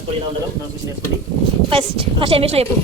నాటుకోడి ఎలా ఉండాలో నాకు చూసి నేర్చుకోండి. ఫస్ట్ ఏం చేసినా చెప్పు.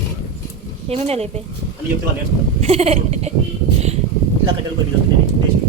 ఏమేమి లేపే అని చెప్తే వాళ్ళు నేర్చుకోవాలి. ఇలా కట్టెలు పొయ్యి మీద టేస్ట్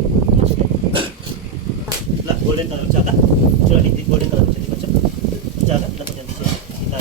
ఇలా గోల్డెన్ కలర్ వచ్చాక చూడండి, ఇది గోల్డెన్ కలర్ వచ్చింది కొంచెం వచ్చాక ఇలా కొంచెం తీసేయాలి. ఇలా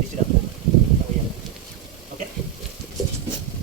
తీసిరా. ఓకే,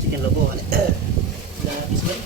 చికెన్లో పోవాలి. ఇలా తీసుకొని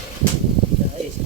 ఇలా వేసి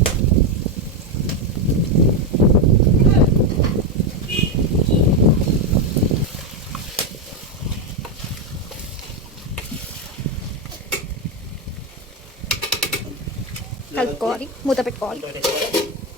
కలుపుకోవాలి, మూత పెట్టుకోవాలి.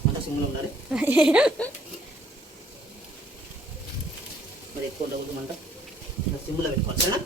అంతా సిమ్లో ఉండాలి. మరి ఎక్కువ ఉండకూడదు మంట, సిమ్లో పెట్టుకోవాలి. సరేనా?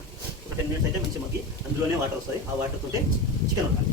ఒక 10 minutes అయితే మంచి మగ్గి అందులోనే వాటర్ వస్తుంది. ఆ వాటర్ తోటే చికెన్ ఉండాలి.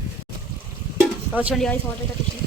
వచ్చండి ఐస్ వాటర్ అయితే తీసి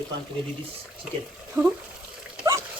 I can't ready this chicken.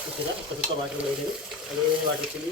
చూసారా, ఒక వాటర్ వేయలేదు, అదే వాటర్ వచ్చింది,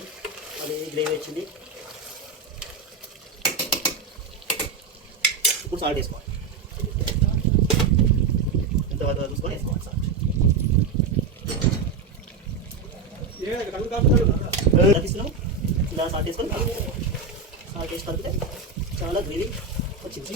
అదే గ్రేవీ వచ్చింది. ఇప్పుడు సాల్ట్ వేసుకోవాలి. ఎంత వాటర్ చూసుకొని వేసుకోవాలి సాల్ట్. తీస్తున్నాం, ఇలా సాల్ట్ వేసుకొని సాల్ట్ వేసి కలిపితే చాలా గ్రేవీ వచ్చింది.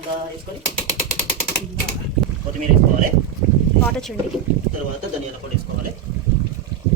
అలా వేసుకొని కొత్తిమీర వేసుకోవాలి. వాటర్ చూడండి. తర్వాత ధనియాల పొడి వేసుకోవాలి.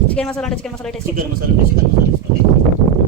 చికెన్ మసాలా అంటే chicken masala taste. Chicken masala అంటే చికెన్ మసాలా వేసుకోండి.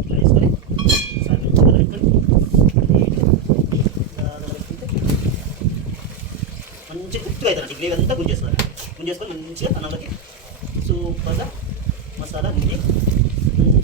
ఇట్లా వేసుకొని సాయంత్రం చికెన్ పెట్టుకొని మంచిగా గుర్తుగా అవుతుంది. గ్రేవీ అంతా గుంజేసుకోవాలి. గుంజేసుకొని మంచిగా అన్నంలోకి సూపర్గా మసాలా గుంజి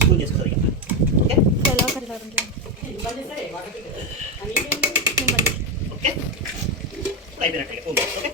గుంజేసుకోవాలి. ఓకే, ఓకే, అయిపోయినట్టే. ఓకే.